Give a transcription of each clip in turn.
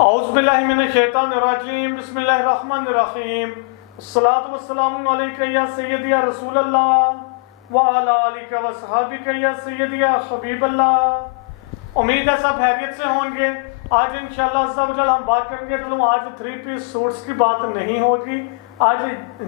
औज़ुबिल्लाहिमिनश्शैतानिर्रजीम बिस्मिल्लाहिर्रहमानिर्रहीम अस्सलातु वस्सलामु अलैका या सय्यदी या रसूलल्लाह व अला आलिका व सहाबिका या सय्यदी या हबीबल्लाह। उम्मीद है सब खैरियत से होंगे। आज इंशाअल्लाह अज़्ज़ा हम बात करेंगे, तो आज 3 पीस सूट्स की बात नहीं होगी, आज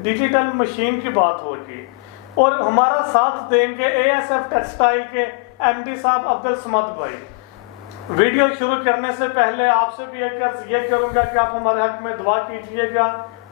डिजिटल मशीन की बात होगी। और हमारा साथ देंगे ASF टेक्सटाइल के MD साहब अब्दुल समद भाई। वीडियो शुरू करने से पहले आपसे भी एक अर्ज ये करूंगा कि आप हमारे हक में दुआ कीजिएगा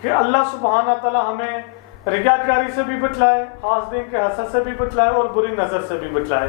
कि अल्लाह सुब्हाना तआला हमें रियाकारी से भी बचलाए, हाज़रीन के हसद से भी बचलाए और बुरी नज़र से भी बचलाए।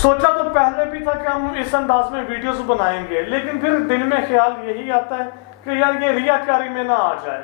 सोचा तो पहले भी था कि हम इस अंदाज में वीडियोस बनाएंगे, लेकिन फिर दिल में ख्याल यही आता है कि यार ये रियाकारी में ना आ जाए।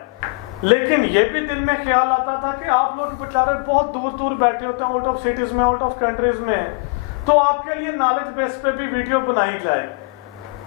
लेकिन ये भी दिल में ख्याल आता था कि आप लोग बेचारे बहुत दूर दूर बैठे होते हैं, आउट ऑफ सिटीज में, आउट ऑफ कंट्रीज में, तो आपके लिए नॉलेज बेस पे भी वीडियो बनाई जाए।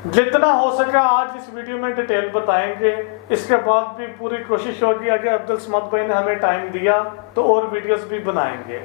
जितना हो सका आज इस वीडियो में डिटेल बताएंगे। इसके बाद भी पूरी कोशिश होगी, अगर अब्दुल समद भाई ने हमें टाइम दिया तो और वीडियोस भी बनाएंगे।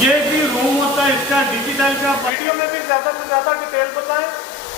ये भी रूम होता है इसका डिजिटल का। वीडियो में भी ज़्यादा से ज़्यादा डिटेल बताएं,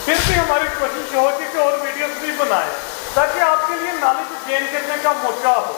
फिर भी हमारी कोशिश होगी कि और वीडियोस भी बनाएं ताकि आपके लिए नॉलेज गेन करने का मौका हो।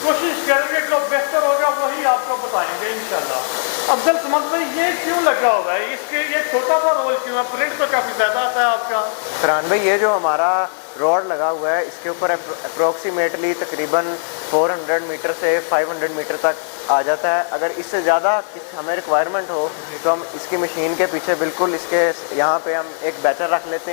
कोशिश करेंगे जो बेहतर होगा वही आपको बताएंगे इंशाल्लाह। अब्दुल समद भाई, ये क्यों लगा हुआ है, इसके ये छोटा सा रोल क्यों है? प्रिंट तो काफ़ी ज़्यादा आता है आपका। फरहान भाई, ये जो हमारा रॉड लगा हुआ है इसके ऊपर अप्रोक्सीमेटली तकरीबन 400 मीटर से 500 मीटर तक आ जाता है। अगर इससे ज़्यादा हमें रिक्वायरमेंट हो तो हम इसकी मशीन के पीछे बिल्कुल इसके यहाँ पे हम एक बैटर रख लेते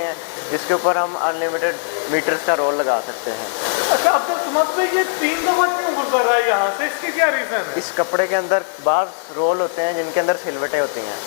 हैं जिसके ऊपर हम अनलिमिटेड मीटर्स का रोल लगा सकते हैं। अच्छा, अब तो समझ में ये 3 दफ़ा क्यों गुजर रहा है यहाँ से, इसकी क्या रीज़न है? इस कपड़े के अंदर बार रोल होते हैं जिनके अंदर सिलवटें होती हैं,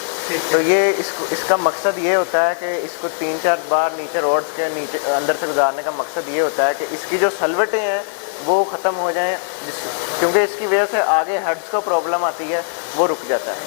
तो ये इसका मकसद ये होता है कि इसको 3-4 बार नीचे रोड्स के नीचे अंदर से गुजारने का मकसद ये होता है कि इसकी जो सलवटें हैं वो ख़त्म हो जाएं, क्योंकि इसकी वजह से आगे हेड्स को प्रॉब्लम आती है, वो रुक जाता है।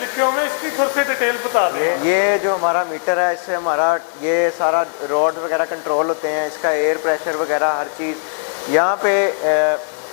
लिखियों में इसकी थोड़ी सी डिटेल बता दें। ये जो हमारा मीटर है इससे हमारा ये सारा रोड वगैरह कंट्रोल होते हैं, इसका एयर प्रेशर वगैरह हर चीज़। यहाँ पे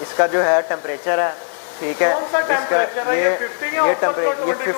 इसका जो है टेम्परेचर है, ठीक है, इसका ये टेम्परेचर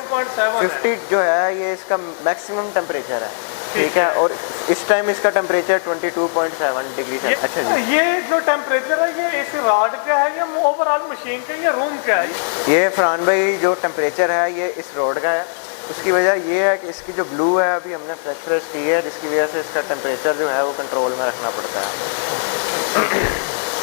50 जो है ये इसका मैक्सिमम टेम्परेचर है, ठीक है, और इस टाइम इसका टेम्परेचर 22.7 डिग्री है। अच्छा जी, ये जो टेम्परेचर है ये इस रॉड का है या ओवरऑल मशीन का या रूम का है? ये फरहान भाई जो टेम्परेचर है ये इस रोड का है। उसकी वजह ये है कि इसकी जो ब्लू है अभी हमने फ्रेश की है, जिसकी वजह से इसका टेम्परेचर जो है वो कंट्रोल में रखना पड़ता है।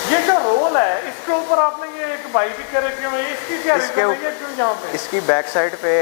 ये जो रोल है इसके ऊपर आपने ये एक बाई भी कर रखी है, इसकी क्या रीजन है, ये क्यों यहाँ पे? इसकी बैक साइड पे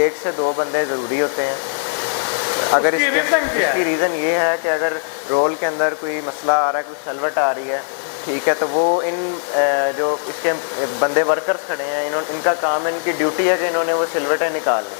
1 से 2 बंदे ज़रूरी होते हैं। अगर इसकी रीज़न ये है कि अगर रोल के अंदर कोई मसला आ रहा है, कोई सलवट आ रही है, ठीक है, तो वो इन जो इसके बंदे वर्कर्स खड़े हैं, इनका काम है, इनकी ड्यूटी है कि इन्होंने वो सिलवटें निकाल लें।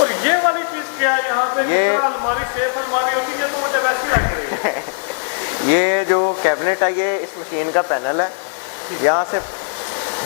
और ये वाली चीज़ क्या है यहाँ पे? ये अलमारी, सेफ अलमारी होती है, तो मुझे वैसी लग रही है। ये जो कैबिनेट है ये इस मशीन का पैनल है। यहाँ से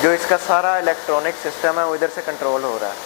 जो इसका सारा इलेक्ट्रॉनिक सिस्टम है वो इधर से कंट्रोल हो रहा है।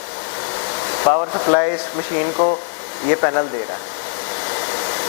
पावर सप्लाई इस मशीन को ये पैनल दे रहा है।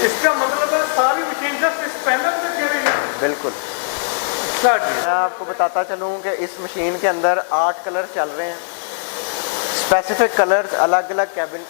इसका मतलब है सारी मशीन जस्ट इस पैनल से चल रही है? बिल्कुल। मैं आपको बताता चलूँ कि इस मशीन के अंदर 8 कलर चल रहे हैं। स्पेसिफिक कलर्स अलग अलग कैबिन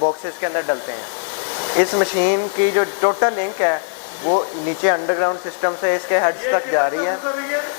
बॉक्सेस के अंदर डलते हैं। इस मशीन की जो टोटल लिंक है वो नीचे अंडरग्राउंड सिस्टम से इसके हेड्स तक जा रही है।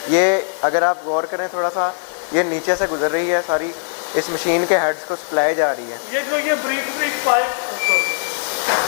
ये अगर आप गौर करें थोड़ा सा, ये नीचे से गुजर रही है सारी, इस मशीन के हेड्स को सप्लाई जा रही है। ये जो ये ब्रीक पाइप,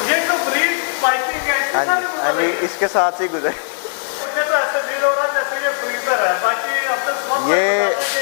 ये जो ब्रीक पाइपिंग है, हाँ जी, इसके साथ ही गुजर। मुझे तो ऐसा फील हो रहा है जैसे ये फ्रीजर है। बाकी अब तक ये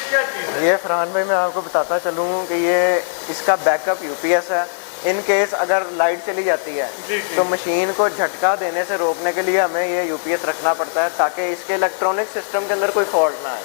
क्या चीज़ है? ये फरहान भाई मैं आपको बताता चलूँ कि ये इसका बैकअप UPS है। इन केस अगर लाइट चली जाती है तो मशीन को झटका देने से रोकने के लिए हमें ये UPS रखना पड़ता है ताकि इसके इलेक्ट्रॉनिक सिस्टम के अंदर कोई फॉल्ट ना आए।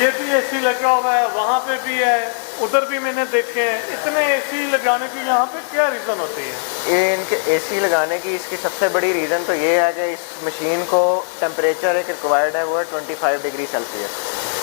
ये भी AC लगा हुआ है, वहाँ पे भी है, उधर भी मैंने देखे हैं। इतने AC लगाने की यहाँ पे क्या रीज़न होती है? ये इनके AC लगाने की इसकी सबसे बड़ी रीज़न तो ये है कि इस मशीन को टेम्परेचर एक रिक्वायर्ड है वो है 25 डिग्री सेल्सियस।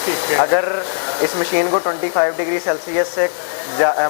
ठीक है। अगर इस मशीन को 25 डिग्री सेल्सियस से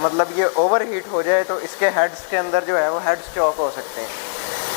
मतलब ये ओवर हीट हो जाए तो इसके हेड्स के अंदर जो है वो हेड्स चौक हो सकते हैं।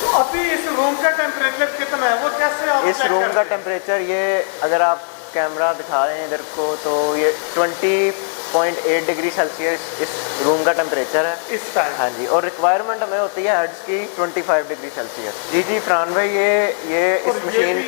तो अभी इस रूम का टेम्परेचर कितना है, वो कैसे आप इस रूम का टेम्परेचर ये अगर आप कैमरा दिखा रहे हैं इधर को तो ये 20.8 डिग्री सेल्सियस इस रूम का टेम्परेचर है इस टाइम? हाँ जी, और रिक्वायरमेंट हमें होती है हेड्स की 25 डिग्री सेल्सियस। जी फ्रान भाई, ये इस मशीन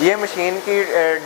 ये मशीन की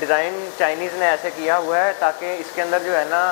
डिज़ाइन चाइनीज़ ने ऐसे किया हुआ है ताकि इसके अंदर जो है ना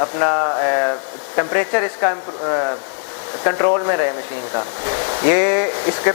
अपना टेम्परेचर इसका कंट्रोल में रहे मशीन का। ये इसके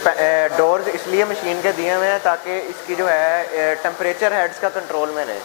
डोर्स इसलिए मशीन के दिए हुए हैं ताकि इसकी जो है टेम्परेचर हेड्स का कंट्रोल में रहे।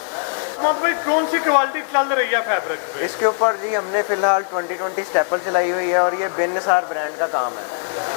भाई कौन सी क्वालिटी चल रही है फैब्रिक पे? इसके ऊपर जी हमने फ़िलहाल 2020 स्टेपल चलाई हुई है और ये बेनिसार ब्रांड का काम है।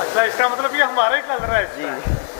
अच्छा, इसका मतलब ये हमारा ही कलर है जी।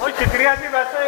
और शुक्रिया जी, वैसे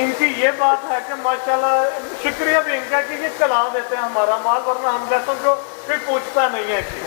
इनकी ये बात है कि माशाल्लाह शुक्रिया भी इनका कि ये चला देते हैं हमारा माल, वरना हम जैसों को कोई पूछता नहीं है कि।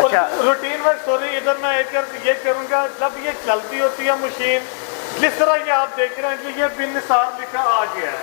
अच्छा, रूटीन वर्क सॉरी इधर मैं एक ये करूँगा, जब ये चलती होती है मशीन, जिस तरह ये आप देख रहे हैं कि ये बेनिसार लिखा आ गया है।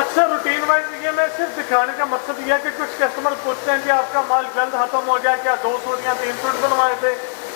अच्छा, रूटीन वाइज ये मैं सिर्फ दिखाने का मकसद ये है कि कुछ कस्टमर पूछते हैं कि आपका माल जल्द खत्म हो गया क्या, 2 सूट या 3 सूट बनवाए थे।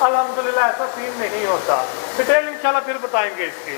अल्हम्दुलिल्लाह ऐसा सीन नहीं होता। डिटेल इंशाल्लाह फिर बताएंगे इसकी।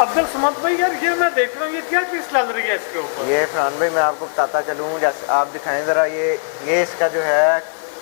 अब्दुल समद भाई यार, ये मैं देख रहा हूँ ये क्या चीज़ चल रही है इसके ऊपर? ये फरहान भाई मैं आपको बताता चलूँ, जैसे आप दिखाएं ज़रा, ये इसका जो है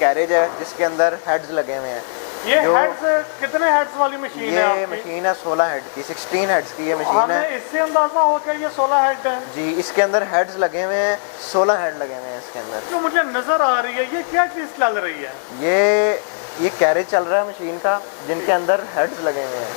कैरेज है जिसके अंदर हेड्स लगे हुए हैं। ये हेड्स कितने हेड्स वाली मशीन है आपकी? ये मशीन है 16 हेड की, 16 हेड्स की ये मशीन है। इससे अंदाजा हो गया ये 16 हेड है जी। इसके अंदर हेड्स लगे हुए हैं, 16 हेड लगे हुए हैं इसके अंदर। जो मुझे नजर आ रही है ये क्या चीज़ चल रही है? ये कैरेज चल रहा है मशीन का जिनके अंदर हेड्स लगे हुए हैं।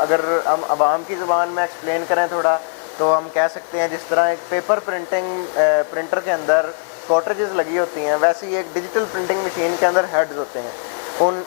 अगर हम अवाम की ज़ुबान में एक्सप्लेन करें थोड़ा तो हम कह सकते हैं जिस तरह एक पेपर प्रिंटर के अंदर कॉटरेजेस लगी होती हैं, वैसे ही एक डिजिटल प्रिंटिंग मशीन के अंदर हेड्स होते हैं उन।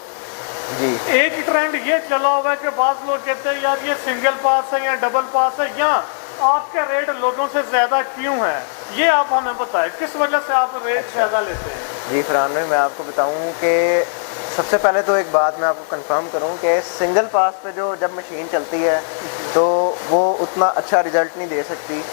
जी। एक ट्रेंड ये चला हुआ है कि बाज़ लोग कहते हैं यार ये सिंगल पास है या डबल पास है, या आपका रेट लोगों से ज़्यादा क्यों है, ये आप हमें बताएं, किस वजह से आप रेट ज़्यादा लेते हैं? जी फरहान भाई, मैं आपको बताऊं कि सबसे पहले तो एक बात मैं आपको कंफर्म करूं कि सिंगल पास पे जब मशीन चलती है तो वो उतना अच्छा रिज़ल्ट नहीं दे सकती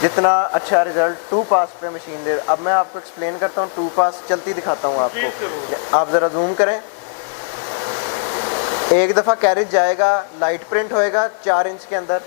जितना अच्छा रिज़ल्ट 2 पास पे मशीन दे। अब मैं आपको एक्सप्लेन करता हूं, 2 पास चलती दिखाता हूं आपको। आप ज़रा जूम करें। एक दफ़ा कैरेज जाएगा, लाइट प्रिंट होएगा 4 इंच के अंदर,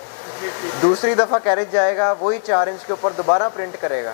दूसरी दफ़ा कैरेज जाएगा वही 4 इंच के ऊपर दोबारा प्रिंट करेगा,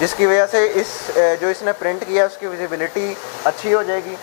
जिसकी वजह से जो इसने प्रिंट किया उसकी विजिबिलिटी अच्छी हो जाएगी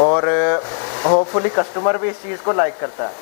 और होपफुली कस्टमर भी इस चीज़ को लाइक करता है।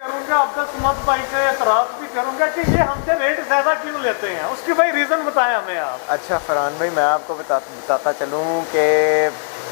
करूँगा अब्दुल समद भाई से एतराज़ भी करूँगा कि ये हमसे रेट ज़्यादा क्यों लेते हैं, उसकी भाई रीज़न बताएं हमें आप। अच्छा फरहान भाई, मैं आपको बताता चलूँ कि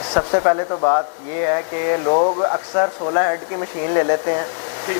सबसे पहले तो बात ये है कि लोग अक्सर 16 हेड की मशीन ले लेते हैं,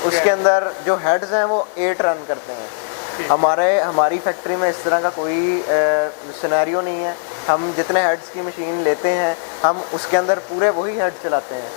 उसके अंदर जो हेड्स हैं वो 8 रन करते हैं। हमारी फैक्ट्री में इस तरह का कोई सिनेरियो नहीं है। हम जितने हेड्स की मशीन लेते हैं हम उसके अंदर पूरे वही हेड चलाते हैं।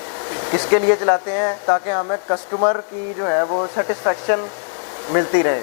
किसके लिए चलाते हैं? ताकि हमें कस्टमर की जो है वो सेटिस्फेक्शन मिलती रहे।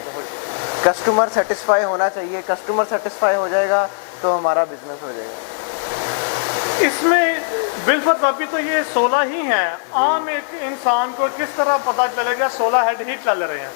कस्टमर सेटिस्फाई होना चाहिए, कस्टमर सेटिस्फाई हो जाएगा तो हमारा बिजनेस हो जाएगा। इसमें बिलफत अभी तो ये 16 ही हैं, आम एक इंसान को किस तरह पता चलेगा 16 हेड ही चल रहे हैं?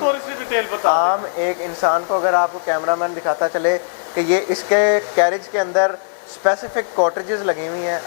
थोड़ी सी डिटेल बता। आम एक इंसान को अगर आपको कैमरामैन दिखाता चले कि ये इसके कैरेज के अंदर स्पेसिफिक कॉटरेजेस लगी हुई हैं,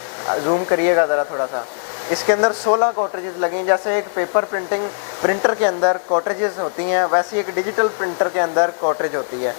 जूम करिएगा ज़रा थोड़ा सा, इसके अंदर 16 कॉटरेजेस लगी हैं। जैसे एक पेपर प्रिंटर के अंदर कॉटरेजेस होती हैं, वैसे एक डिजिटल प्रिंटर के अंदर कॉटरेज होती है।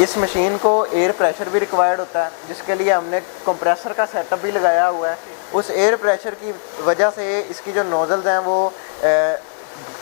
इस मशीन को एयर प्रेशर भी रिक्वायर्ड होता है, जिसके लिए हमने कंप्रेसर का सेटअप भी लगाया हुआ है। उस एयर प्रेशर की वजह से इसकी जो नोज़ल्स हैं वो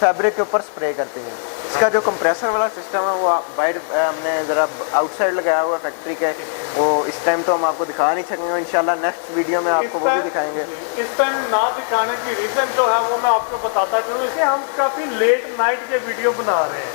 फैब्रिक के ऊपर स्प्रे करती हैं। इसका जो कंप्रेसर वाला सिस्टम है वो बाहर हमने ज़रा आउटसाइड लगाया हुआ है फैक्ट्री के, वो इस टाइम तो हम आपको दिखा नहीं सकेंगे, इंशाल्लाह नेक्स्ट वीडियो में आपको वो भी दिखाएंगे। इस टाइम ना दिखाने की रीज़न जो है वो मैं आपको बताता चलूँ, इसलिए हम काफ़ी लेट नाइट के वीडियो बना रहे हैं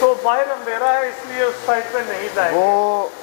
तो बाहर अंधेरा है इसलिए उस साइड पे नहीं जाएंगे।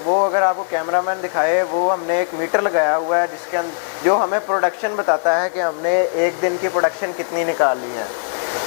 वो अगर आपको कैमरामैन दिखाए, वो हमने एक मीटर लगाया हुआ है जिसके अंदर जो हमें प्रोडक्शन बताता है कि हमने एक दिन की प्रोडक्शन कितनी निकाल ली है,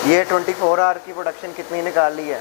ये 24 आवर की प्रोडक्शन कितनी निकाल ली है।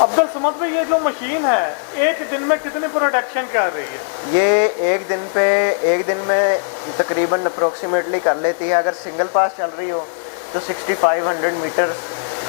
अब्दुल समद भाई, ये जो मशीन है एक दिन में कितनी प्रोडक्शन कर रही है? ये एक दिन में तकरीबन अप्रोक्सीमेटली कर लेती है। अगर सिंगल पास चल रही हो तो 6500 मीटर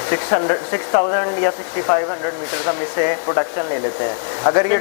6000 या 6500 मीटर हम इससे प्रोडक्शन ले लेते हैं। अगर ये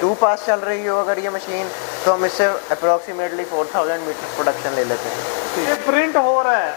2 पास चल रही हो अगर ये मशीन तो हम इससे अप्रोक्सीमेटली 4000 मीटर प्रोडक्शन ले लेते हैं। ये प्रिंट हो रहा है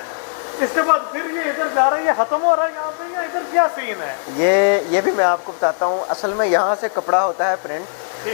इसके बाद फिर ये इधर जा रहा है, ये खत्म हो रहा है यहाँ पे, या इधर क्या सीन है? ये भी मैं आपको बताता हूँ। असल में यहाँ से कपड़ा होता है प्रिंट,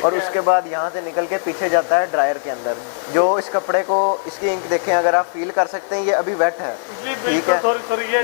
और उसके बाद यहाँ से निकल के पीछे जाता है ड्रायर के अंदर। जो इस कपड़े को, इसकी इंक देखें अगर आप फील कर सकते हैं, ये अभी वेट है, ठीक है,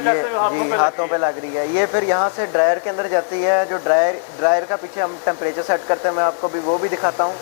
ये हाथों पे लग रही है। ये फिर यहाँ से ड्रायर के अंदर जाती है। जो ड्रायर का पीछे हम टेम्परेचर सेट करते हैं, मैं आपको भी वो भी दिखाता हूँ।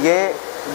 ये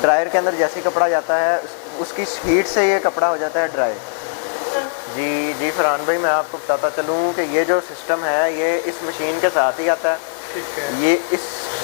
ड्रायर के अंदर जैसे कपड़ा जाता है, उसकी हीट से ये कपड़ा हो जाता है ड्राई। जी फरहान भाई, मैं आपको बताता चलूँ कि ये जो सिस्टम है ये इस मशीन के साथ ही आता है। ठीक है। ये इस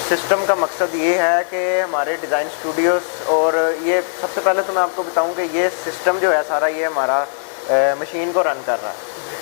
सिस्टम का मकसद ये है कि हमारे डिज़ाइन स्टूडियोज़, और ये सबसे पहले तो मैं आपको बताऊं कि ये सिस्टम जो है सारा, ये हमारा मशीन को रन कर रहा है।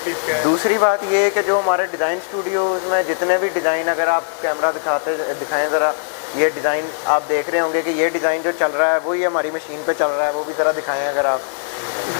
ठीक है। दूसरी बात ये है कि जो हमारे डिज़ाइन स्टूडियोज़ में जितने भी डिज़ाइन, अगर आप कैमरा दिखाएं ज़रा, ये डिज़ाइन आप देख रहे होंगे कि ये डिज़ाइन जो चल रहा है वही हमारी मशीन पे चल रहा है। वो भी ज़रा दिखाएं अगर आप।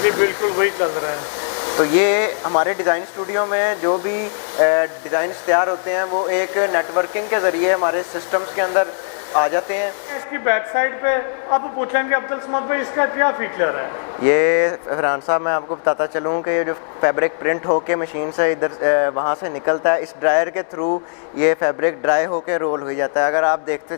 जी बिल्कुल वही चल रहा है। तो ये हमारे डिज़ाइन स्टूडियो में जो भी डिज़ाइंस तैयार होते हैं, वो एक नेटवर्किंग के ज़रिए हमारे सिस्टम्स के अंदर आ जाते हैं। इसकी बैक साइड पे आप पूछेंगे अब्दुल समद भाई इसका क्या फीचर है? ये फरहान साहब, मैं आपको बताता चलूँ कि ये जो फैब्रिक प्रिंट होके मशीन से इधर वहाँ से निकलता है, इस ड्रायर के थ्रू ये फैब्रिक ड्राई होके रोल हो जाता है। अगर आप देखते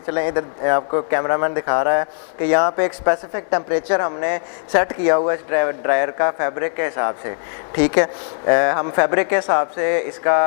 चलें, इधर आपको कैमरामैन दिखा रहा है कि यहाँ पे एक स्पेसिफिक टेम्परेचर हमने सेट किया हुआ है इस ड्रायर का फैब्रिक के हिसाब से, ठीक है। हम फैब्रिक के हिसाब से इसका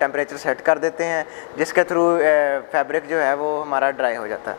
टेम्परेचर सेट कर देते हैं, जिसके थ्रू फैब्रिक जो है वो हमारा ड्राई हो जाता है।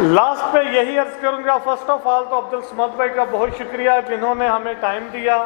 लास्ट पे यही अर्ज करूंगा, फर्स्ट ऑफ ऑल तो अब्दुल समद भाई का बहुत शुक्रिया जिन्होंने हमें टाइम दिया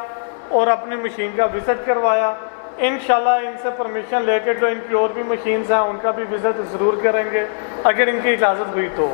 और अपनी मशीन का विजिट करवाया। इंशाल्लाह इनसे परमिशन लेके जो इनकी और भी मशीन्स हैं उनका भी विजिट ज़रूर करेंगे अगर इनकी इजाज़त हुई तो।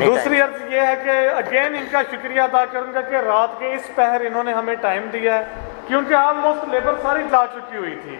दूसरी अर्ज ये है कि अगेन इनका शुक्रिया अदा करूंगा कि रात के इस पहर इन्होंने हमें टाइम दिया है, क्योंकि ऑलमोस्ट लेबर सारी जा चुकी हुई थी।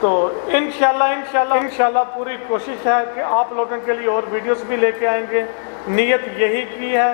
तो इंशाल्लाह पूरी कोशिश है कि आप लोगों के लिए और वीडियोस भी लेके आएंगे। नीयत यही की है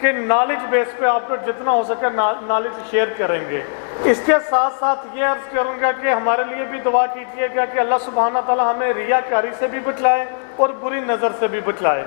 कि नॉलेज बेस पे आपको जितना हो सके नॉलेज शेयर करेंगे। इसके साथ साथ ये अर्ज करूंगा कि हमारे लिए भी दुआ कीजिएगा कि अल्लाह सुब्हाना ताला हमें रियाकारी से भी बचलाए और बुरी नज़र से भी बचलाए।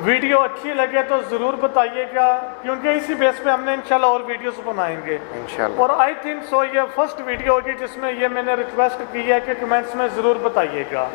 वीडियो अच्छी लगे तो ज़रूर बताइएगा, क्योंकि इसी बेस पे हमने इंशाल्लाह और वीडियोस बनाएंगे इंशाल्लाह। और आई थिंक सो ये फर्स्ट वीडियो होगी जिसमें ये मैंने रिक्वेस्ट की है कि कमेंट्स में ज़रूर बताइएगा।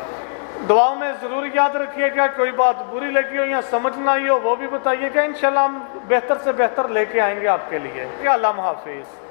दुआओं में ज़रूर याद रखिएगा, कोई बात बुरी लगी हो या समझ ना आई हो वो भी बताइएगा। इंशाल्लाह हम बेहतर से बेहतर लेके आएंगे आपके लिए। अल्लाह हाफिज़।